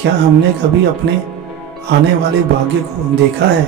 क्या हमने कभी अपने आने वाले भाग्य को देखा है?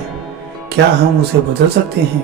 क्या हम उसे बदल सकते हैं?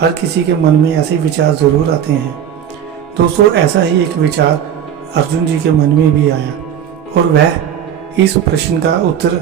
हर किसी के मन में ऐसे विचार ज़रूर आते हैं। दोस्तों, ऐसा ही एक विचार अर्जुन जी के मन में भी आया और वह इस प्रश्न का उत्तर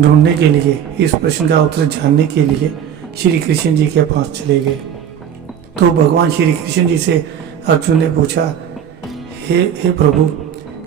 ढूंढने के लिए, इस प्रश्न का उत्तर जानने के लिए श्री कृष्ण जी के पास चले गए। तो भगवान श्री कृष्ण जी से अर्जुन ने पूछा, हे प्रभु,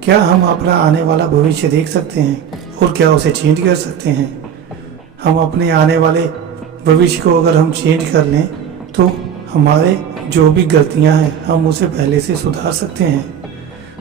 क्या हम अपना आने वाला भविष्य देख सकते हैं और क्या उसे चेंज कर सकते हैं? हम अपने आने वाले भविष्य को अगर हम चेंज कर लें तो हमारे जो भी गलतियां हैं हम उसे पहले से सुधार सकते हैं।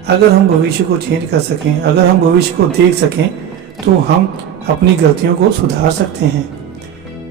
अगर हम भविष्य को चेंज कर सकें, अगर हम भविष्य को देख सकें तो हम अपनी गलतियों को सुधार सकते हैं।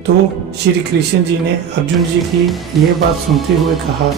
तो श्री कृष्ण जी ने अर्जुन जी की यह बात सुनते हुए कहा,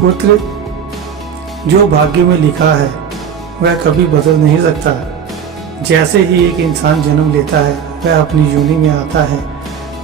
पुत्र, जो भाग्य में लिखा है वह कभी बदल नहीं सकता। जैसे ही एक इंसान जन्म लेता है, वह अपनी योनि में आता है,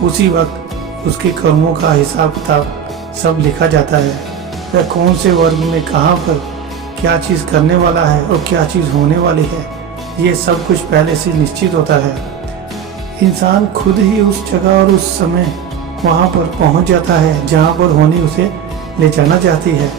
उसी वक्त उसके कर्मों का हिसाब किताब सब लिखा जाता है। वह कौन से वर्ग में कहाँ पर क्या चीज़ करने वाला है और क्या चीज़ होने वाली है, ये सब कुछ पहले से निश्चित होता है। इंसान खुद ही उस जगह और उस समय वहाँ पर पहुँच जाता है जहाँ पर होनी उसे ले जाना चाहती है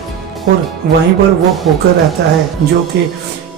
और वहीं पर वो होकर रहता है जो कि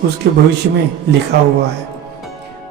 उसके भविष्य में लिखा हुआ है।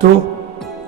तो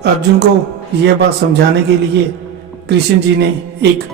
अर्जुन को यह बात समझाने के लिए कृष्ण जी ने एक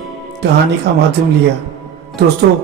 कहानी का माध्यम लिया। दोस्तों,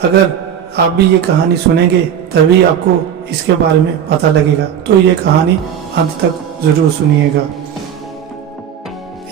अगर आप भी ये कहानी सुनेंगे तभी आपको इसके बारे में पता लगेगा, तो ये कहानी अंत तक ज़रूर सुनिएगा।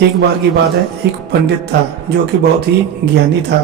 एक बार की बात है, एक पंडित था जो कि बहुत ही ज्ञानी था।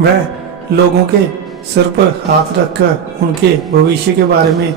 वह लोगों के सिर पर हाथ रखकर उनके भविष्य के बारे में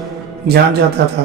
जान जाता था।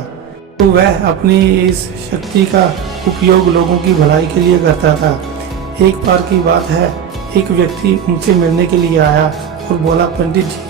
तो वह अपनी इस शक्ति का उपयोग लोगों की भलाई के लिए करता था। एक बार की बात है, एक व्यक्ति उनसे मिलने के लिए आया और बोला, पंडित जी,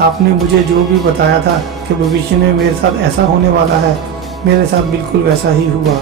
आपने मुझे जो भी बताया था कि भविष्य में मेरे साथ ऐसा होने वाला है, मेरे साथ बिल्कुल वैसा ही हुआ।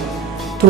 तो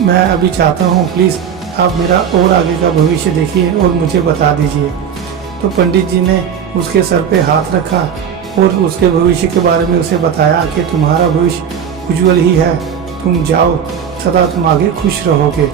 मैं अभी चाहता हूँ, प्लीज़ आप मेरा और आगे का भविष्य देखिए और मुझे बता दीजिए। तो पंडित जी ने उसके सर पे हाथ रखा और उसके भविष्य के बारे में उसे बताया कि तुम्हारा भविष्य उज्जवल ही है, तुम जाओ, सदा तुम आगे खुश रहोगे।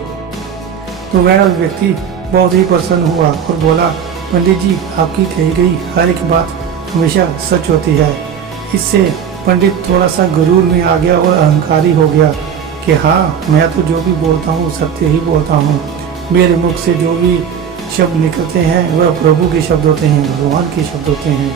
तो वह व्यक्ति बहुत ही प्रसन्न हुआ और बोला, पंडित जी, आपकी कही गई हर एक बात हमेशा सच होती है। इससे पंडित थोड़ा सा गुरूर में आ गया और अहंकारी हो गया कि हाँ, मैं तो जो भी बोलता हूँ सत्य ही बोलता हूँ। मेरे मुख से जो भी शब्द निकलते हैं वह प्रभु के शब्द होते हैं, भगवान के शब्द होते हैं।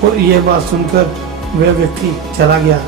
और यह बात सुनकर वह व्यक्ति चला गया।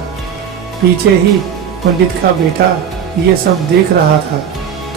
पीछे ही पंडित का बेटा ये सब देख रहा था।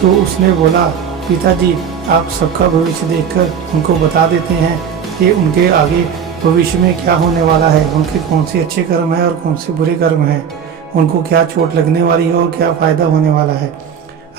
तो उसने बोला, पिताजी, आप सबका भविष्य देखकर उनको बता देते हैं कि उनके आगे भविष्य में क्या होने वाला है, उनके कौन से अच्छे कर्म हैं और कौन से बुरे कर्म हैं, उनको क्या चोट लगने वाली है और क्या फ़ायदा होने वाला है।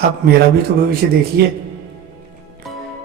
आप मेरा भी तो भविष्य देखिए।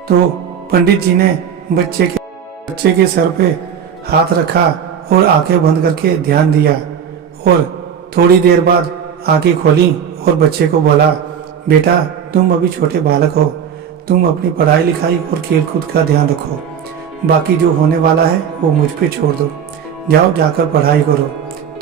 तो पंडित जी ने बच्चे के सर पे हाथ रखा और आंखें बंद करके ध्यान दिया और थोड़ी देर बाद आंखें खोली और बच्चे को बोला, बेटा, तुम अभी छोटे बालक हो, तुम अपनी पढ़ाई लिखाई और खेल कूद का ध्यान रखो, बाकी जो होने वाला है वो मुझ पे छोड़ दो, जाओ जाकर पढ़ाई करो।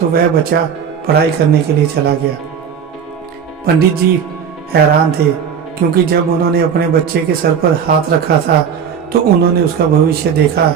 तो वह बच्चा पढ़ाई करने के लिए चला गया। पंडित जी हैरान थे क्योंकि जब उन्होंने अपने बच्चे के सर पर हाथ रखा था तो उन्होंने उसका भविष्य देखा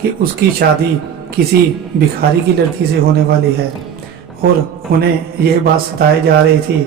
कि उसकी शादी किसी भिखारी की लड़की से होने वाली है और उन्हें यह बात सताई जा रही थी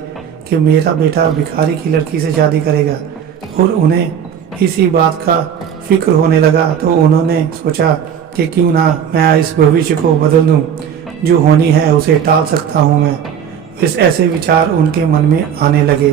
कि मेरा बेटा भिखारी की लड़की से शादी करेगा और उन्हें इसी बात का फिक्र होने लगा। तो उन्होंने सोचा कि क्यों ना मैं इस भविष्य को बदल दूं, जो होनी है उसे टाल सकता हूं मैं। इस ऐसे विचार उनके मन में आने लगे।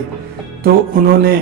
तो उन्होंने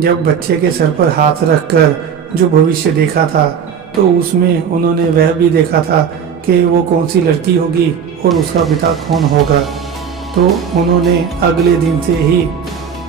जब बच्चे के सर पर हाथ रखकर जो भविष्य देखा था तो उसमें उन्होंने वह भी देखा था कि वो कौन सी लड़की होगी और उसका पिता कौन होगा। तो उन्होंने अगले दिन से ही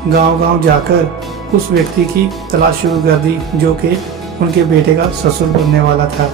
गांव-गांव जाकर उस व्यक्ति की तलाश शुरू कर दी जो कि उनके बेटे का ससुर बनने वाला था।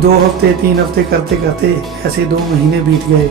2 हफ्ते 3 हफ्ते करते करते ऐसे 2 महीने बीत गए।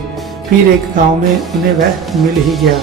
फिर एक गांव में उन्हें वह मिल ही गया।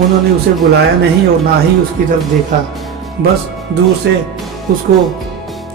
उन्होंने उसे बुलाया नहीं और ना ही उसकी तरफ देखा, बस दूर से उसको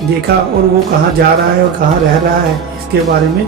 देखा और वो कहाँ जा रहा है और कहाँ रह रहा है इसके बारे में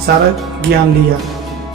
सारा ज्ञान लिया।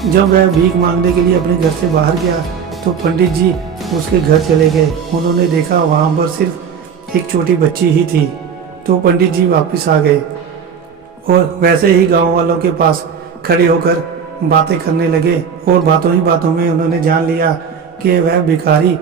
जब वह भीख मांगने के लिए अपने घर से बाहर गया तो पंडित जी उसके घर चले गए। उन्होंने देखा वहाँ पर सिर्फ एक छोटी बच्ची ही थी। तो पंडित जी वापस आ गए और वैसे ही गांव वालों के पास खड़े होकर बातें करने लगे और बातों ही बातों में उन्होंने जान लिया कि वह भिखारी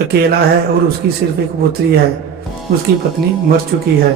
अकेला है और उसकी सिर्फ एक पुत्री है, उसकी पत्नी मर चुकी है।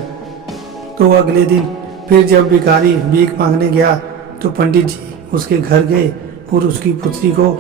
तो अगले दिन फिर जब भिखारी भीख मांगने गया तो पंडित जी उसके घर गए और उसकी पुत्री को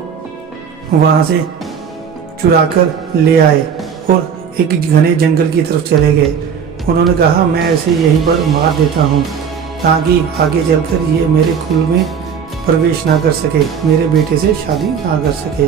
वहाँ से चुराकर ले आए और एक घने जंगल की तरफ चले गए। उन्होंने कहा मैं इसे यहीं पर मार देता हूँ ताकि आगे चलकर ये मेरे कुल में प्रवेश ना कर सके, मेरे बेटे से शादी ना कर सके।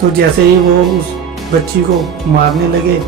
तो जैसे ही वो उस बच्ची को मारने लगे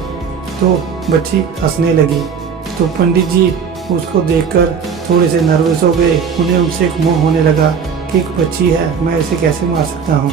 तो बच्ची हंसने लगी। तो पंडित जी उसको देखकर थोड़े से नर्वस हो गए। उन्हें उनसे एक मोह होने लगा कि एक बच्ची है, मैं इसे कैसे मार सकता हूँ।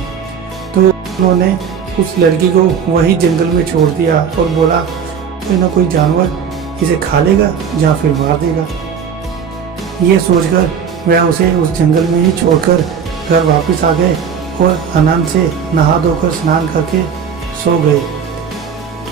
तो उन्होंने उस लड़की को वहीं जंगल में छोड़ दिया और बोला कोई ना कोई जानवर इसे खा लेगा या फिर मार देगा। ये सोचकर वह उसे उस जंगल में ही छोड़कर घर वापस आ गए और आनंद से नहा धोकर स्नान करके सो गए।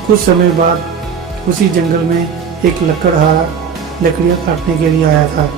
कुछ समय बाद उसी जंगल में एक लकड़हारा लकड़ियाँ काटने के लिए आया था।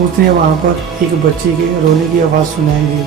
उसने वहाँ पर एक बच्ची के रोने की आवाज़ सुनाई दी।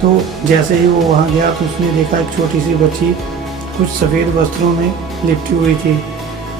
तो जैसे ही वो वहाँ गया तो उसने देखा एक छोटी सी बच्ची कुछ सफ़ेद वस्त्रों में लिपटी हुई थी।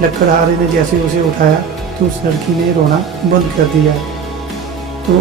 लकड़हारे ने जैसे उसे उठाया तो उस लड़की ने रोना बंद कर दिया। तो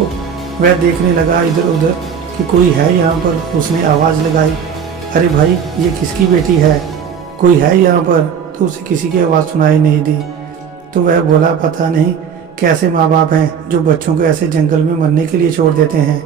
वह देखने लगा इधर उधर कि कोई है यहाँ पर। उसने आवाज़ लगाई, अरे भाई ये किसकी बेटी है, कोई है यहाँ पर। तो उसे किसी की आवाज़ सुनाई नहीं दी। तो वह बोला पता नहीं कैसे माँ बाप हैं जो बच्चों को ऐसे जंगल में मरने के लिए छोड़ देते हैं।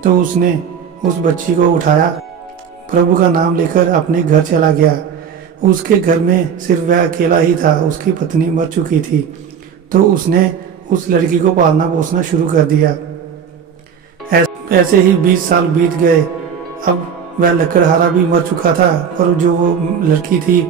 तो उसने उस बच्ची को उठाया, प्रभु का नाम लेकर अपने घर चला गया। उसके घर में सिर्फ वह अकेला ही था, उसकी पत्नी मर चुकी थी। तो उसने उस लड़की को पालना पोसना शुरू कर दिया। ऐसे ही 20 साल बीत गए। अब वह लकड़हारा भी मर चुका था, पर जो वो लड़की थी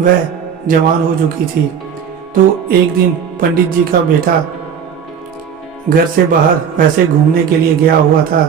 वह जवान हो चुकी थी। तो एक दिन पंडित जी का बेटा घर से बाहर वैसे घूमने के लिए गया हुआ था।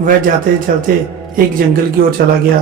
वह जाते चलते एक जंगल की ओर चला गया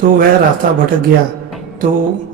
तो वह रास्ता भटक गया। तो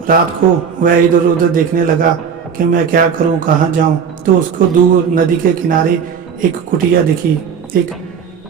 रात को वह इधर उधर देखने लगा कि मैं क्या करूं, कहाँ जाऊं। तो उसको दूर नदी के किनारे एक कुटिया दिखी।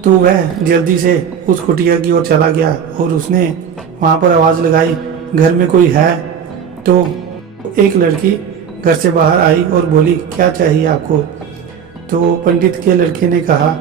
तो वह जल्दी से उस कुटिया की ओर चला गया और उसने वहाँ पर आवाज़ लगाई, घर में कोई है। तो एक लड़की घर से बाहर आई और बोली क्या चाहिए आपको। तो पंडित के लड़के ने कहा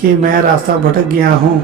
कि मैं रास्ता भटक गया हूँ,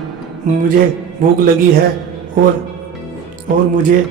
मुझे भूख लगी है और मुझे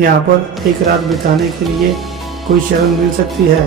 यहाँ पर एक रात बिताने के लिए कोई शरण मिल सकती है।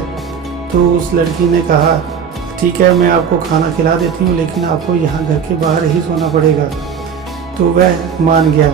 तो उस लड़की ने कहा ठीक है मैं आपको खाना खिला देती हूँ, लेकिन आपको यहाँ घर के बाहर ही सोना पड़ेगा। तो वह मान गया,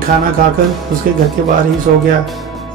खाना खाकर उसके घर के बाहर ही सो गया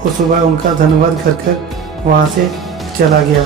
और सुबह उनका धन्यवाद कर वहाँ से चला गया।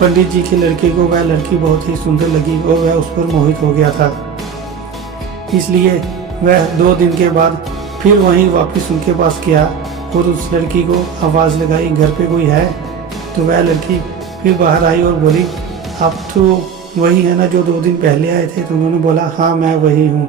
पंडित जी के लड़के को वह लड़की बहुत ही सुंदर लगी और वह उस पर मोहित हो गया था। इसलिए वह 2 दिन के बाद फिर वहीं वापस उनके पास गया और उस लड़की को आवाज़ लगाई, घर पे कोई है। तो वह लड़की फिर बाहर आई और बोली आप तो वही है ना जो 2 दिन पहले आए थे। तो उन्होंने बोला हाँ मैं वही हूँ।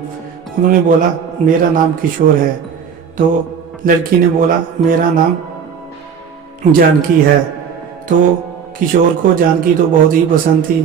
उन्होंने बोला मेरा नाम किशोर है। तो लड़की ने बोला मेरा नाम जानकी है। तो किशोर को जानकी तो बहुत ही पसंद थी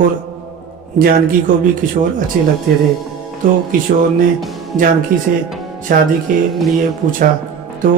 और जानकी को भी किशोर अच्छे लगते थे। तो किशोर ने जानकी से शादी के लिए पूछा तो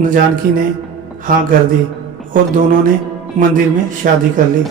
जानकी ने हाँ कर दी और दोनों ने मंदिर में शादी कर ली।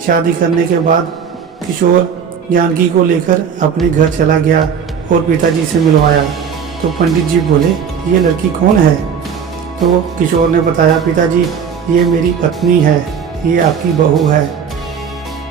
शादी करने के बाद किशोर जानकी को लेकर अपने घर चला गया और पिताजी से मिलवाया। तो पंडित जी बोले ये लड़की कौन है। तो किशोर ने बताया पिताजी ये मेरी पत्नी है, ये आपकी बहू है।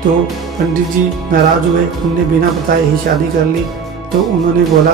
तो पंडित जी नाराज़ हुए, उन्होंने बिना बताए ही शादी कर ली। तो उन्होंने बोला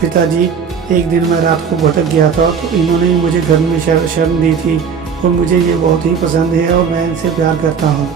पिताजी एक दिन मैं रात को भटक गया था तो इन्होंने मुझे घर में शरण दी थी और मुझे ये बहुत ही पसंद है और मैं इनसे प्यार करता हूँ,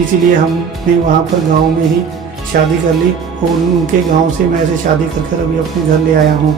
इसलिए हमने वहाँ पर गांव में ही शादी कर ली और उनके गांव से मैं इसे शादी कर अभी अपने घर ले आया हूँ,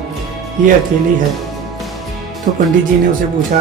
ये अकेली है। तो पंडित जी ने उसे पूछा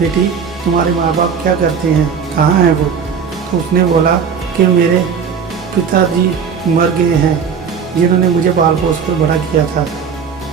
बेटी तुम्हारे माँ बाप क्या करते हैं, कहाँ हैं वो। तो उसने बोला कि मेरे पिताजी मर गए हैं, जिन्होंने मुझे पाल पोस कर बड़ा किया था।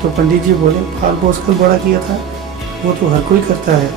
तो पंडित जी बोले, पाल पोस कर बड़ा किया था, वो तो हर कोई करता है।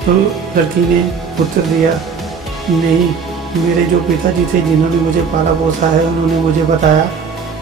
तो लड़की ने उत्तर दिया, नहीं, मेरे जो पिताजी थे जिन्होंने मुझे पाला पोसा है, उन्होंने मुझे बताया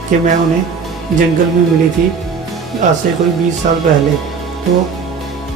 कि मैं उन्हें जंगल में मिली थी आज से कोई 20 साल पहले। तो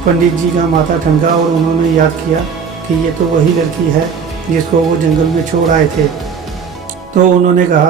पंडित जी का माथा ठनका और उन्होंने याद किया कि ये तो वही लड़की है जिसको वो जंगल में छोड़ आए थे। तो उन्होंने कहा,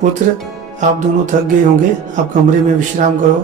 पुत्र, आप दोनों थक गए होंगे, आप कमरे में विश्राम करो,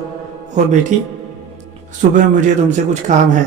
और बेटी, सुबह मुझे तुमसे कुछ काम है,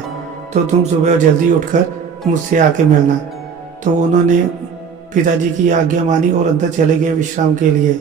तो तुम सुबह जल्दी उठकर मुझसे आके मिलना। तो उन्होंने पिताजी की आज्ञा मानी और अंदर चले गए विश्राम के लिए।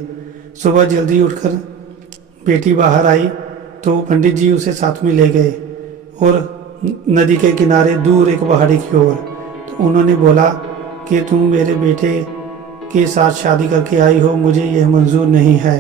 सुबह जल्दी उठकर बेटी बाहर आई तो पंडित जी उसे साथ में ले गए और नदी के किनारे दूर एक पहाड़ी की ओर। तो उन्होंने बोला कि तुम मेरे बेटे के साथ शादी करके आई हो, मुझे यह मंजूर नहीं है।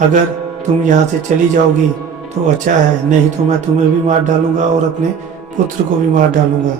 अगर तुम यहाँ से चली जाओगी तो अच्छा है, नहीं तो मैं तुम्हें भी मार डालूंगा और अपने पुत्र को भी मार डालूंगा।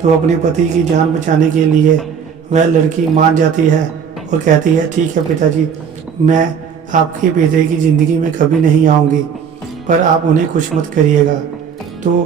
तो अपने पति की जान बचाने के लिए वह लड़की मान जाती है और कहती है, ठीक है पिताजी, मैं आपके बेटे की ज़िंदगी में कभी नहीं आऊँगी, पर आप उन्हें खुश मत करिएगा। तो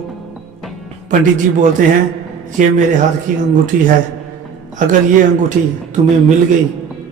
पंडित जी बोलते हैं, ये मेरे हाथ की अंगूठी है, अगर ये अंगूठी तुम्हें मिल गई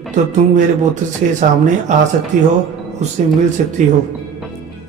तो तुम मेरे पुत्र के सामने आ सकती हो, उससे मिल सकती हो,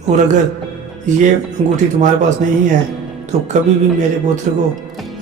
और अगर ये अंगूठी तुम्हारे पास नहीं है तो कभी भी मेरे पुत्र को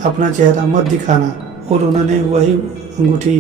अपना चेहरा मत दिखाना। और उन्होंने वही अंगूठी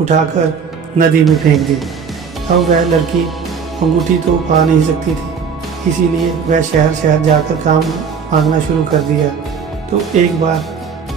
उठाकर नदी में फेंक दी। अब वह लड़की अंगूठी तो पा नहीं सकती थी, इसीलिए वह शहर शहर जाकर काम मांगना शुरू कर दिया। तो एक बार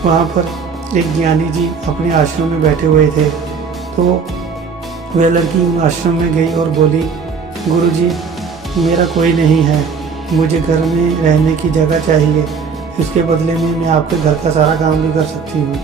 वहाँ पर एक ज्ञानी जी अपने आश्रम में बैठे हुए थे। तो वह लड़की उन आश्रम में गई और बोली, गुरुजी, मेरा कोई नहीं है, मुझे घर में रहने की जगह चाहिए, इसके बदले में मैं आपके घर का सारा काम भी कर सकती हूँ।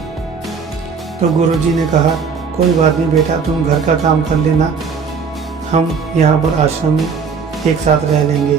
तो गुरुजी ने कहा, कोई बात नहीं बेटा, तुम घर का काम कर लेना, हम यहाँ पर आश्रम में एक साथ रह लेंगे।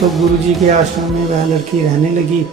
तो गुरुजी के आश्रम में वह लड़की रहने लगी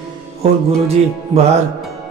और गुरुजी बाहर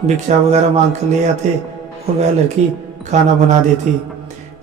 भिक्षा वगैरह मांग कर ले आते और वह लड़की खाना बना देती।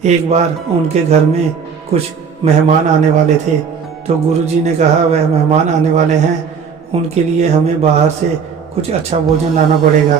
एक बार उनके घर में कुछ मेहमान आने वाले थे, तो गुरुजी ने कहा, वह मेहमान आने वाले हैं, उनके लिए हमें बाहर से कुछ अच्छा भोजन लाना पड़ेगा।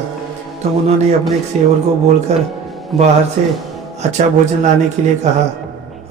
तो उन्होंने अपने एक सेवक को बोलकर बाहर से अच्छा भोजन लाने के लिए कहा।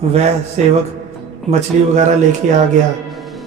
वह सेवक मछली वगैरह लेके आ गया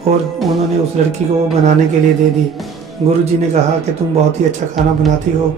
और उन्होंने उस लड़की को वो बनाने के लिए दे दी। गुरुजी ने कहा कि तुम बहुत ही अच्छा खाना बनाती हो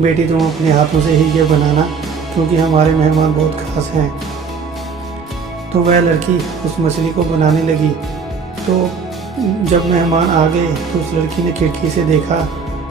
बेटी, तुम अपने हाथों से ही ये बनाना, क्योंकि हमारे मेहमान बहुत खास हैं। तो वह लड़की उस मछली को बनाने लगी। तो जब मेहमान आ गए तो उस लड़की ने खिड़की से देखा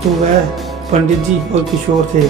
तो वह पंडित जी और किशोर थे।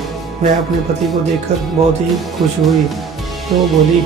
वह अपने पति को देखकर बहुत ही खुश हुई, तो वो बोली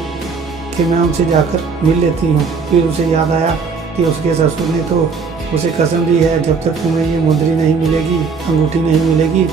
कि मैं उनसे जाकर मिल लेती हूँ। फिर उसे याद आया कि उसके ससुर ने तो उसे कसम दी है, जब तक तुम्हें ये मुंदरी नहीं मिलेगी, अंगूठी नहीं मिलेगी,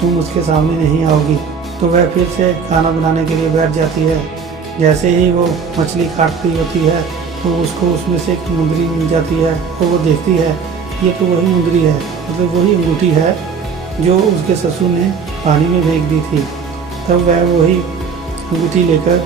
तुम उसके सामने नहीं आओगी। तो वह फिर से खाना बनाने के लिए बैठ जाती है। जैसे ही वो मछली काट रही होती है तो उसको उसमें से एक मुंदरी मिल जाती है, तो वो देखती है ये तो वही मुंदरी है, मतलब वही अंगूठी है जो उसके ससुर ने पानी में फेंक दी थी। तब वह वही अंगूठी लेकर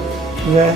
वह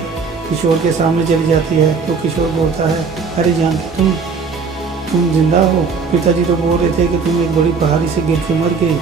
किशोर के सामने चली जाती है। तो किशोर बोलता है, अरे जान, तुम जिंदा हो? पिताजी तो बोल रहे थे कि तुम एक बड़ी पहाड़ी से गिर के मर गई।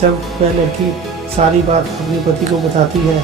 तब वह लड़की सारी बात अपने पति को बताती है।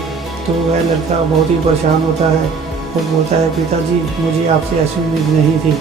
तो वह लड़का बहुत ही परेशान होता है और बोलता है, पिताजी, मुझे आपसे ऐसी उम्मीद नहीं थी।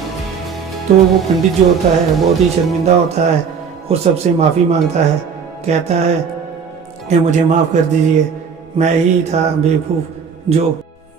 तो वो पंडित जो होता है बहुत ही शर्मिंदा होता है और सबसे माफ़ी मांगता है, कहता है कि मुझे माफ़ कर दीजिए, मैं ही था बेवकूफ़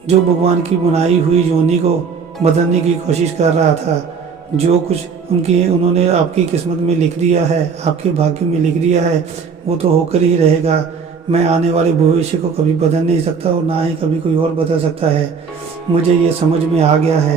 जो भगवान की बनाई हुई योनि को बदलने की कोशिश कर रहा था। जो कुछ उन्होंने आपकी किस्मत में लिख दिया है, आपके भाग्य में लिख दिया है, वो तो होकर ही रहेगा। मैं आने वाले भविष्य को कभी बदल नहीं सकता और ना ही कभी कोई और बदल सकता है, मुझे ये समझ में आ गया है।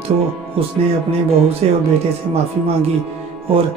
तो उसने अपने बहू से और बेटे से माफ़ी मांगी और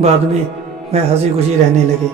बाद में वह हंसी खुशी रहने लगे।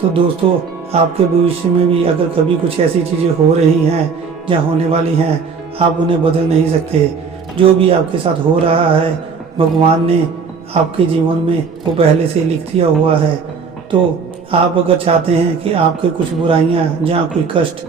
तो दोस्तों, आपके भविष्य में भी अगर कभी कुछ ऐसी चीज़ें हो रही हैं या होने वाली हैं, आप उन्हें बदल नहीं सकते। जो भी आपके साथ हो रहा है, भगवान ने आपके जीवन में वो पहले से लिख दिया हुआ है। तो आप अगर चाहते हैं कि आपके कुछ बुराइयां या कोई कष्ट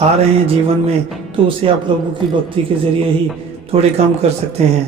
आ रहे हैं जीवन में, तो उसे आप प्रभु की भक्ति के ज़रिए ही थोड़े कम कर सकते हैं।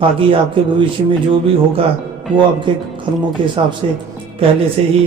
बाकी आपके भविष्य में जो भी होगा वो आपके कर्मों के हिसाब से पहले से ही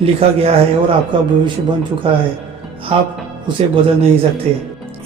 लिखा गया है और आपका भविष्य बन चुका है, आप उसे बदल नहीं सकते।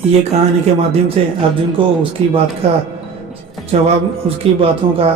ये कहानी के माध्यम से अर्जुन को उसकी बात का जवाब, उसकी बातों का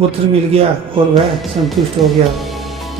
उत्तर मिल गया और वह संतुष्ट हो गया।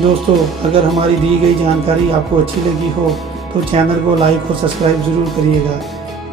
दोस्तों, अगर हमारी दी गई जानकारी आपको अच्छी लगी हो तो चैनल को लाइक और सब्सक्राइब ज़रूर करिएगा।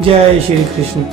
जय श्री कृष्ण।